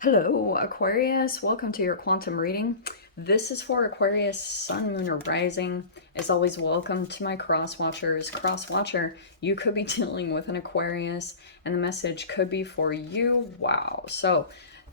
Hello, Aquarius. Welcome to your quantum reading. This is for Aquarius, Sun, Moon, or Rising. As always, welcome to my cross watchers. Cross watcher, you could be dealing with an Aquarius, and the message could be for you. Wow. So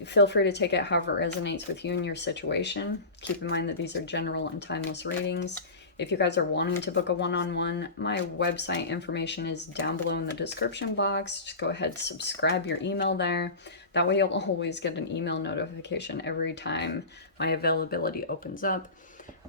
feel free to take it however it resonates with you and your situation. Keep in mind that these are general and timeless readings. If you guys are wanting to book a one-on-one, my website information is down below in the description box. Just go ahead, subscribe your email there. That way you'll always get an email notification every time my availability opens up.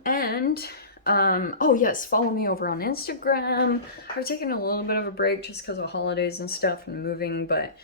And, oh yes, follow me over on Instagram. I've taken a little bit of a break just because of holidays and stuff and moving, but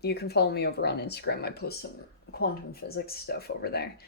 you can follow me over on Instagram. I post some quantum physics stuff over there.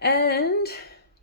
And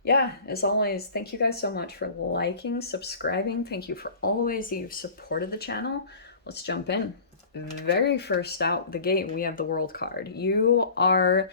yeah, as always, thank you guys so much for liking, subscribing. Thank you for always you've supported the channel. Let's jump in. Very first out the gate, we have the World card. You are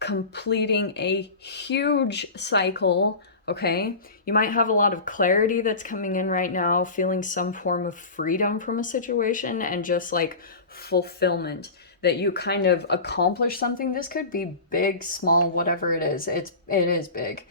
completing a huge cycle, okay? You might have a lot of clarity that's coming in right now, feeling some form of freedom from a situation and just like fulfillment that you kind of accomplish something. This could be big, small, whatever it is. It is big.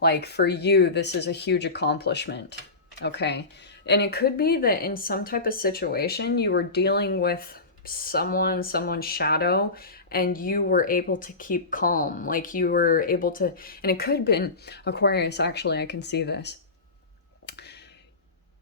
Like for you, this is a huge accomplishment, okay? And it could be that in some type of situation, you were dealing with someone's shadow and you were able to keep calm. Like you were able to, and it could have been Aquarius, actually, I can see this.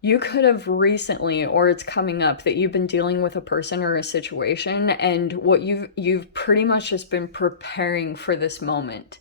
You could have recently, or it's coming up, that you've been dealing with a person or a situation, and what you've pretty much just been preparing for this moment.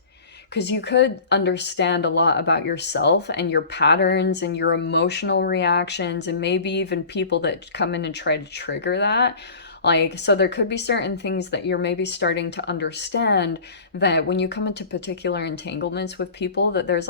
Because you could understand a lot about yourself and your patterns and your emotional reactions, and maybe even people that come in and try to trigger that. Like, so there could be certain things that you're maybe starting to understand, that when you come into particular entanglements with people, that there's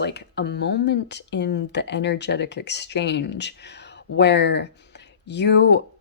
like a moment in the energetic exchange where you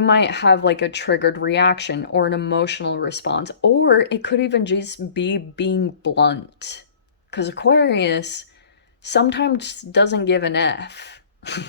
might have like a triggered reaction or an emotional response, or it could even just be being blunt, because Aquarius sometimes doesn't give an F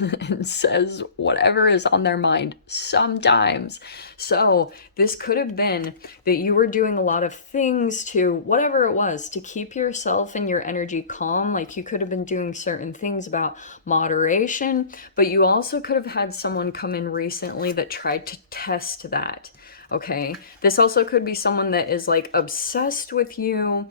and says whatever is on their mind sometimes. So this could have been that you were doing a lot of things to, whatever it was, to keep yourself and your energy calm. Like you could have been doing certain things about moderation, but you also could have had someone come in recently that tried to test that. Okay, this also could be someone that is like obsessed with you.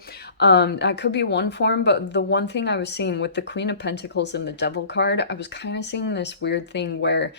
That could be one form, but the one thing I was seeing with the Queen of Pentacles and the Devil card, I was kind of seeing this weird thing where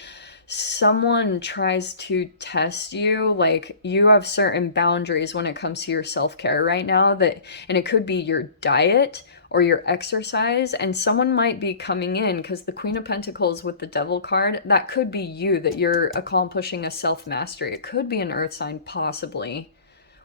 someone tries to test you. Like you have certain boundaries when it comes to your self-care right now, that, and it could be your diet or your exercise, and someone might be coming in, because the Queen of Pentacles with the Devil card, that could be you, that you're accomplishing a self-mastery. It could be an earth sign, possibly.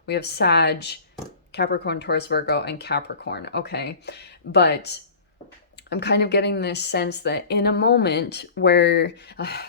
We have Sag, Capricorn, Taurus, Virgo, and Capricorn, okay? But I'm kind of getting this sense that in a moment where,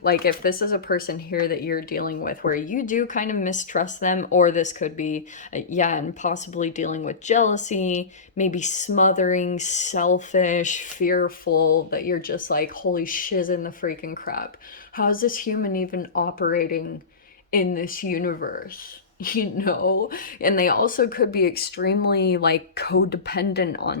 like if this is a person here that you're dealing with where you do kind of mistrust them, or this could be, yeah, and possibly dealing with jealousy, maybe smothering, selfish, fearful, that you're just like, holy shiz in the freaking crap. How is this human even operating in this universe? You know? And they also could be extremely like codependent on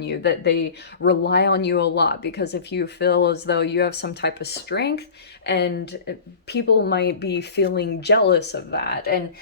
you, that they rely on you a lot, because if you feel as though you have some type of strength, and people might be feeling jealous of that. And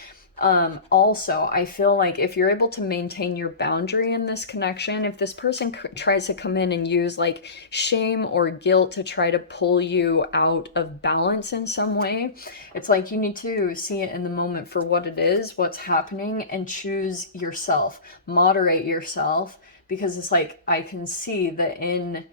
also, I feel like if you're able to maintain your boundary in this connection, if this person tries to come in and use like shame or guilt to try to pull you out of balance in some way, it's like you need to see it in the moment for what it is, what's happening, and choose yourself, moderate yourself, because it's like I can see that in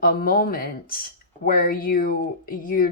a moment where you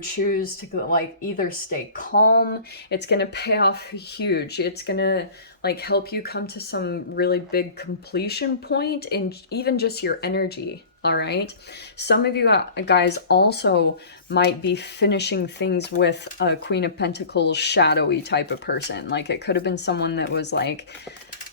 choose to like either stay calm, it's gonna pay off huge. It's gonna like help you come to some really big completion point in even just your energy. All right, some of you guys also might be finishing things with a Queen of Pentacles shadowy type of person. Like it could have been someone that was like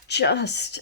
just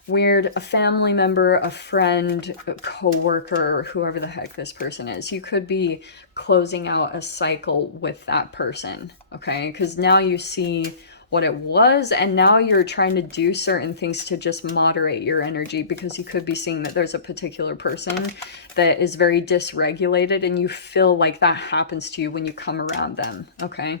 weird, a family member, a friend, a co-worker, whoever the heck this person is. You could be closing out a cycle with that person, okay? Because now you see what it was, and now you're trying to do certain things to just moderate your energy, because you could be seeing that there's a particular person that is very dysregulated, and you feel like that happens to you when you come around them. Okay.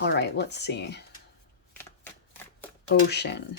All right, let's see. Ocean.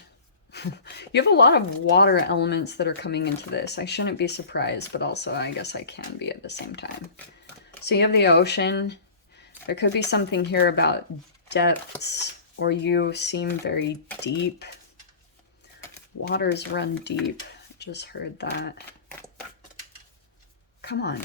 You have a lot of water elements that are coming into this. I shouldn't be surprised, but also I guess I can be at the same time. So you have the ocean. There could be something here about depths, or you seem very deep. Waters run deep. Just heard that. Come on.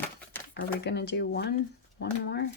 Are we going to do one more?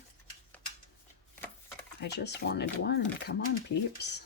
I just wanted one. Come on, peeps.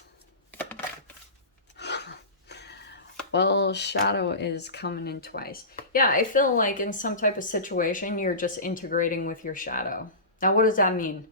Well, shadow is coming in twice. Yeah, I feel like in some type of situation, you're just integrating with your shadow. Now, what does that mean?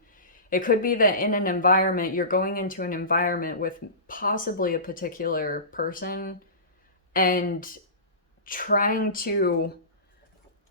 It could be that in an environment, you're going into an environment with possibly a particular person and trying to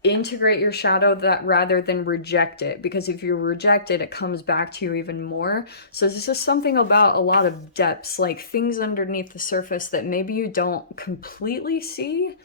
integrate your shadow that rather than reject it, because if you reject it, it comes back to you even more. So this is something about a lot of depths, like things underneath the surface that maybe you don't completely see,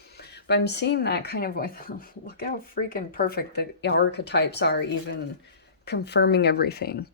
but I'm seeing that kind of with look how freaking perfect the archetypes are, even confirming everything.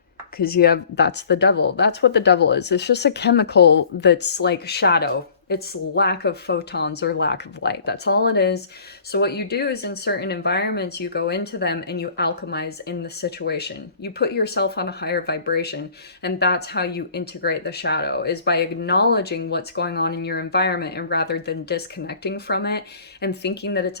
Because you have, that's the devil. That's what the devil is. It's just a chemical that's like shadow. It's lack of photons or lack of light. That's all it is. So what you do is in certain environments, you go into them and you alchemize in the situation. You put yourself on a higher vibration, and that's how you integrate the shadow, is by acknowledging what's going on in your environment, and rather than disconnecting from it and thinking that it's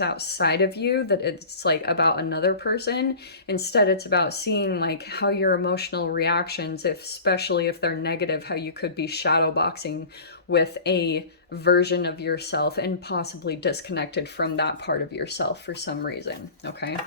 outside of you, that it's like about another person. Instead, it's about seeing like how your emotional reactions, especially if they're negative, how you could be shadow boxing with a version of yourself and possibly disconnected from that part of yourself for some reason. Okay.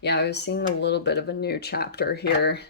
Yeah, I was seeing a little bit of a new chapter here,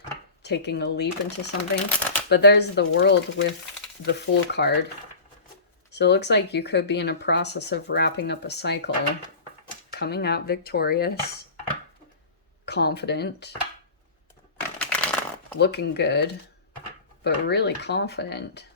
taking a leap into something, but there's the World with the Fool card. So it looks like you could be in a process of wrapping up a cycle, coming out victorious, confident, looking good, but really confident.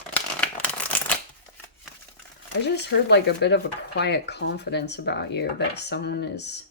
I just heard like a bit of a quiet confidence about you, that someone is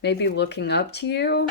maybe looking up to you.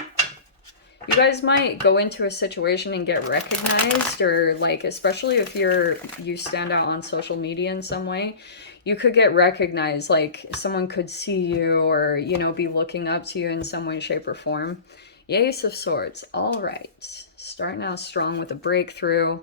You guys might go into a situation and get recognized, or like, especially if you stand out on social media in some way, you could get recognized. Like someone could see you, or, you know, be looking up to you in some way, shape, or form. Ace of Swords. All right. Starting out strong with a breakthrough.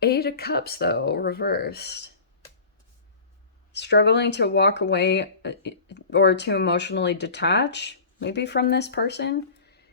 Eight of Cups, though, reversed. Struggling to walk away or to emotionally detach, maybe from this person.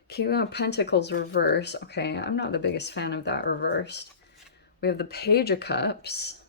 King of Pentacles reversed. Okay, I'm not the biggest fan of that reversed. We have the Page of Cups.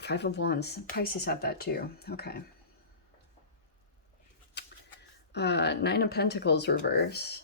Five of Wands. Pisces have that too. Okay. Nine of Pentacles reverse.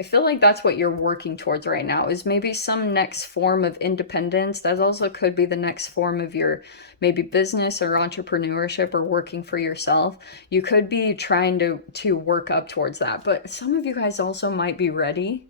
I feel like that's what you're working towards right now, is maybe some next form of independence. That also could be the next form of your maybe business or entrepreneurship or working for yourself. You could be trying to work up towards that, but some of you guys also might be ready.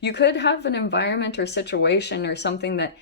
You could have an environment or situation or something that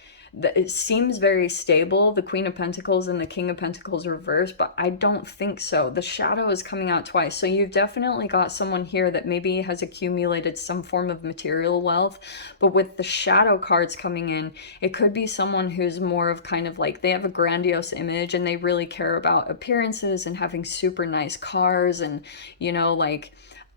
it seems very stable, the Queen of Pentacles and the King of Pentacles reversed, but I don't think so. The shadow is coming out twice. So you've definitely got someone here that maybe has accumulated some form of material wealth, but with the shadow cards coming in, it could be someone who's more of kind of like, they have a grandiose image and they really care about appearances and having super nice cars and, you know, like,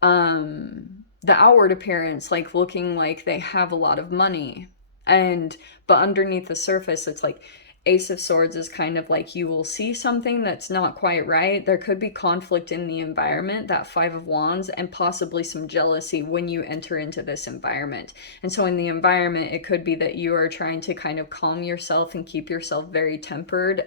the outward appearance, like looking like they have a lot of money. But underneath the surface, it's like Ace of Swords is kind of like you will see something that's not quite right. There could be conflict in the environment, that Five of Wands, and possibly some jealousy when you enter into this environment. And so in the environment, it could be that you are trying to kind of calm yourself and keep yourself very tempered,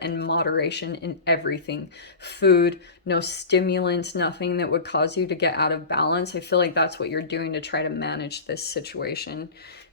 and moderation in everything. Food, no stimulants, nothing that would cause you to get out of balance. I feel like that's what you're doing to try to manage this situation.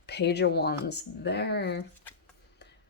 Page of Wands there.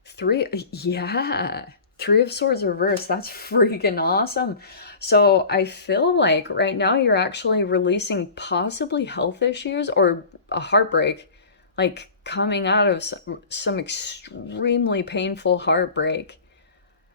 Three, yeah. Three of Swords reversed. That's freaking awesome. So I feel like right now you're actually releasing possibly health issues or a heartbreak, like coming out of some extremely painful heartbreak.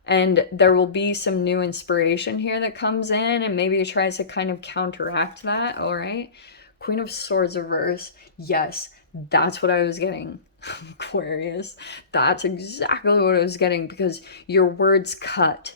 And there will be some new inspiration here that comes in and maybe it tries to kind of counteract that. All right. Queen of Swords reverse. Yes, that's what I was getting. Aquarius. That's exactly what I was getting because your words cut.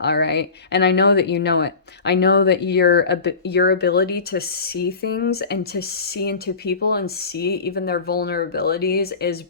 All right. And I know that you know it. I know that your ability to see things and to see into people and see even their vulnerabilities is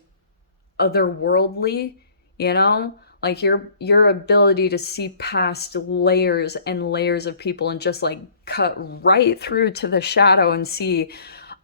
otherworldly, you know? Like your ability to see past layers and layers of people and just like cut right through to the shadow and see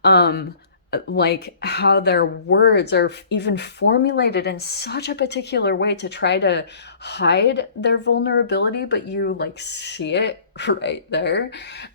um like how their words are even formulated in such a particular way to try to hide their vulnerability, but you like see it right there.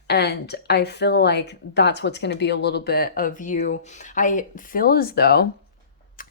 And I feel like that's what's going to be a little bit of you. I feel as though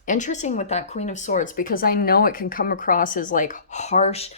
interesting with that Queen of Swords because I know it can come across as like harsh,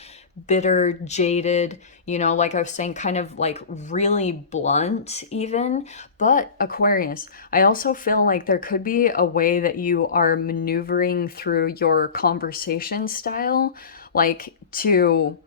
bitter, jaded, you know, like I was saying, kind of like really blunt, even. But Aquarius, I also feel like there could be a way that you are maneuvering through your conversation style, like to,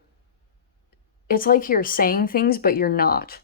it's like you're saying things, but you're not.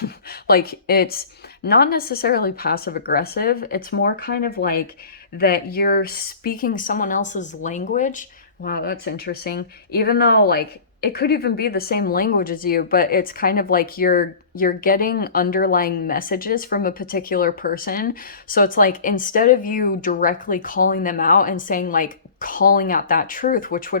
Like it's not necessarily passive aggressive. It's more kind of like that you're speaking someone else's language. Wow, that's interesting. Even though like it could even be the same language as you, but it's kind of like you're getting underlying messages from a particular person. So it's like instead of you directly calling them out and saying like calling out that truth, which would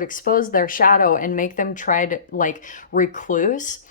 expose their shadow and make them try to like recluse,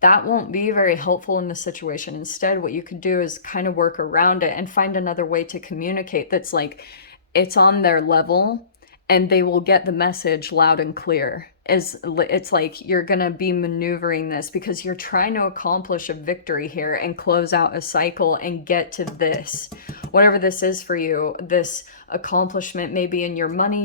that won't be very helpful in the situation. Instead, what you could do is kind of work around it and find another way to communicate that's like it's on their level and they will get the message loud and clear. Is it's like you're going to be maneuvering this because you're trying to accomplish a victory here and close out a cycle and get to this, whatever this is for you, this accomplishment, maybe in your money,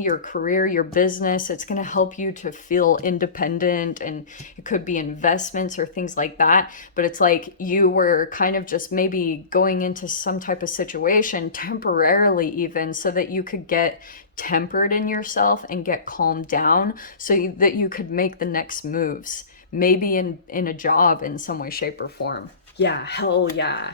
your career, your business. It's going to help you to feel independent, and it could be investments or things like that. But it's like you were kind of just maybe going into some type of situation temporarily, even so that you could get tempered in yourself and get calmed down so that you could make the next moves, maybe in a job in some way, shape, or form. Yeah, hell yeah.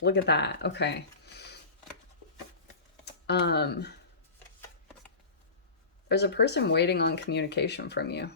Look at that. Okay. There's a person waiting on communication from you.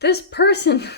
This person,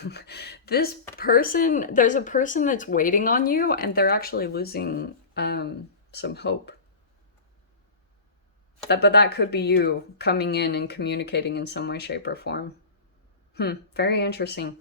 there's a person that's waiting on you and they're actually losing some hope. But that could be you coming in and communicating in some way, shape, or form. Very interesting.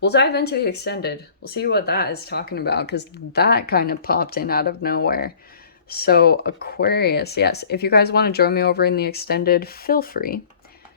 We'll dive into the extended. We'll see what that is talking about because that kind of popped in out of nowhere. So Aquarius, yes, if you guys want to join me over in the extended, feel free.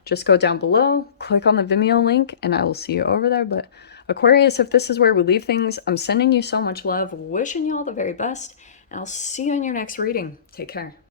Just go down below, click on the Vimeo link, and I will see you over there. But Aquarius, if this is where we leave things, I'm sending you so much love, wishing you all the very best, and I'll see you in your next reading. Take care.